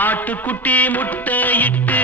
ஆட்டுக்குட்டி முட்டையிட்டு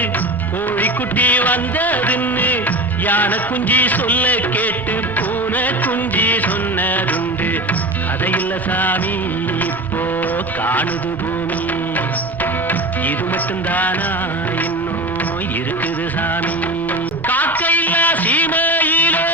கோழிக்குட்டி வந்ததுன்னு யானை குஞ்சி சொல்ல கேட்டு பூனை குஞ்சி சொன்னதுண்டு. கதையில்ல சாமி இப்போ காணுது பூமி, இது மட்டும்தானா இன்னும் இருக்குது சாமி. காக்கையில்லா சீமையிலே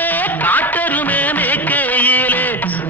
காட்டருமே மேக்கையிலே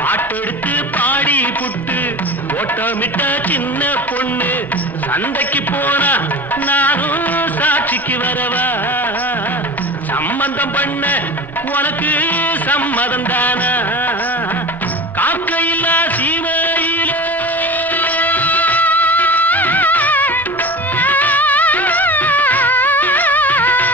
பாட்டெடுத்து பாடி புட்டு ஓட்டமிட்ட சின்ன பொண்ணு. சந்தைக்கு போனா நானும் சாட்சிக்கு வரவா? சம்பந்தம் பண்ண உனக்கு சம்மதம் தானா?